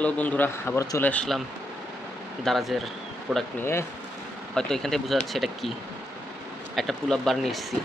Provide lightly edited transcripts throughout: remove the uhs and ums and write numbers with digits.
Hello বন্ধুরা, আবার চলে আসলাম দারাজের প্রোডাক্ট নিয়ে। হয়তো এখান থেকে বোঝা যাচ্ছে এটা কি, একটা পুল আপ বার নিয়ে এসেছি।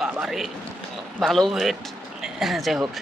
বাবারে, ভালো ওয়েট। যাই হোক,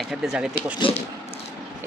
এক হাতে জাগাইতে কষ্ট।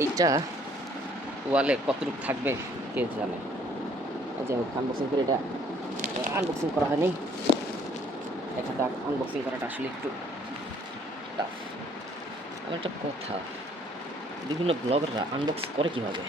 এইটা ওয়ালে কতটুকু থাকবে কে জানে। যাই হোক, আনবক্সিং করে এটা আনবক্সিং করা হয়নি। এক হাতে আনবক্সিং করাটা আসলে একটু টাফ। আমার একটা কথা, বিভিন্ন ব্লগাররা আনবক্স করে কিভাবে?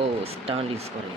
ও, স্ট্যান্ড ইউজ করে।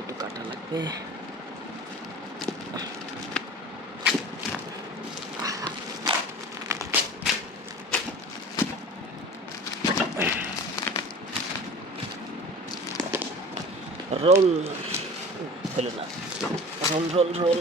একটু কাটা লাগবে। রোল হলো না, রোল রোল রোল।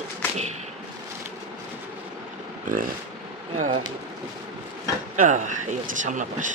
এই হচ্ছে সামনা পাশ।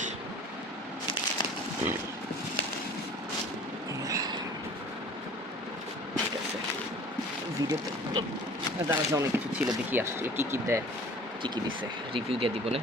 ঠিক আছে, ভিডিওতে দাঁড়া যে অনেক কিছু ছিল, দেখি আসলে কী কী দেয়, কী কী দিছে, রিভিউ দিয়ে দিব না।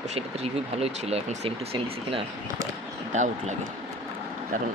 তো সেটাতে রিভিউ ভালোই ছিল, এখন সেম টু সেম দিছে কিনা ডাউট লাগে। কারণ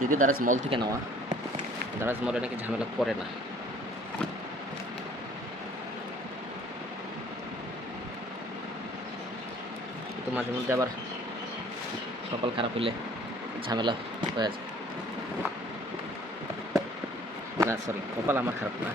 যদি দারাজ মল থেকে নেওয়া, দারাজ মলে নাকি ঝামেলা করে না। তো মাঝে মধ্যে আবার কপাল খারাপ হলে ঝামেলা হয়ে যায়। না সরি, কপাল আমার খারাপ না,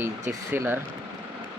এই যে সেলার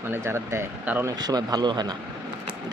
মানে যারা দেয় তারা অনেক সময় ভালো হয় না,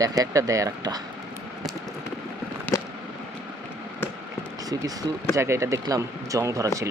দেখা একটা দেয় আর একটা। কিছু কিছু জায়গায় এটা দেখলাম জং ধরা ছিল।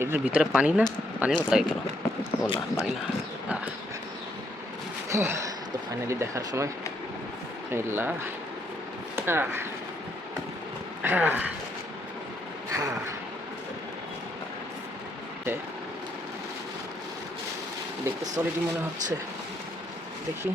এটার ভিতরে পানি না, পানি না তাই কেন? ও না, পানি না। তো ফাইনালি দেখার সময় দেখতে সলিডই মনে হচ্ছে। দেখি,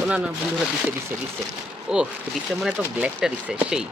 ও না না বন্ধুরা, দিছে দিছে দিছে। ও দিছে মানে তো ব্ল্যাকটা দিছে, সেই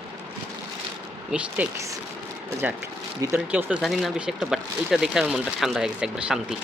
মিস্টেক্স। যাক, ভিতরের কি অবস্থা জানি না বেশি একটা, বাট এইটা দেখে আমার মনটা ঠান্ডা হয়ে গেছে, একবার শান্তি।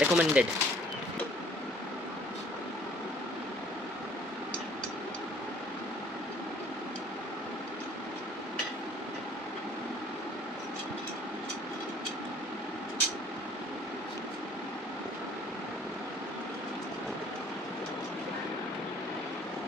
রেকমেন্ডেড।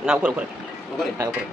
না উপরে উপরে উপরে, হ্যাঁ উপরে,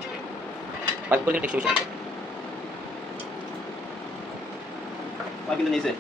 পাইপ করলে টেকসই বেশি। পাইপ কিন্তু নিচে,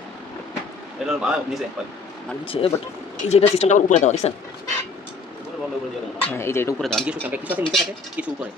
এটা ভালো নিচে পাইপ আনছে, বাট এই যে এটা সিস্টেমটা আবার উপরে দেওয়া, দেখছেন? উপরে বন্ধ করে দিয়ে দাও। হ্যাঁ, এই যে এটা উপরে দেওয়া, কিছু কিছু আছে নিচে থাকে, কিছু উপরে।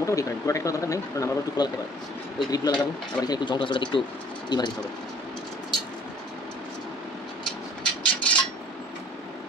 মোটামুটি কারেন্ট পুরোটা একটা দরকার নেই, কারণ আমরা একটু খোলা লাগতে পারে। ওই গ্রিপগুলো লাগাবো, আবার এখানে একটু জং আছে, ওটাতে একটু ইমার্জেন্সি হবে।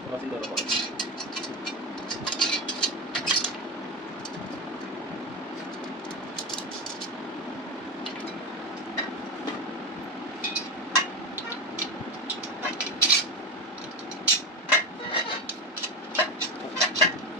ওয়াশিং করার পরে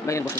বাইরে বসে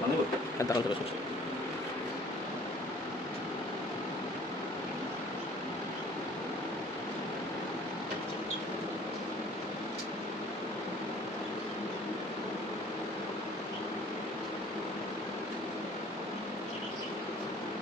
মানে বল দাঁড়ান চলে আসুন।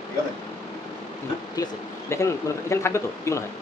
ঠিক আছে ঠিক আছে, দেখেন এখানে থাকবে তো, কি মনে হয়?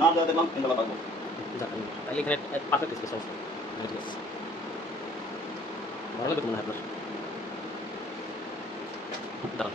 না যা দেখলাম ইনশাআল্লাহ পাবো। তাহলে এখানে পারফেক্ট স্পেস আছে। ঠিক আছে, ভালো লাগবে তো মনে হয় আপনার? দাঁড়ান,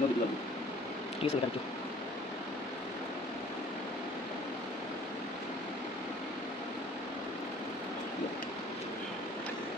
অন্য দিকে যাবো। ঠিক আছে একটু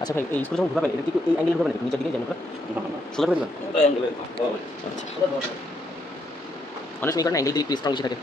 আচ্ছা ভাই এই স্কুল যখন ঢুকাবেন এটা কি এই অ্যাঙ্গেল ঢুকাবেন একটু নিচের দিকে জানি সোজা করে দিবেন ওটা অ্যাঙ্গেলে আচ্ছা অনেক সময় কারণে অ্যাঙ্গেল দিকে একটু স্ট্রং বেশি থাকে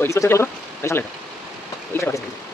ওই ডিসপ্লে চেঞ্জ করো টেনশন লেখা এইটা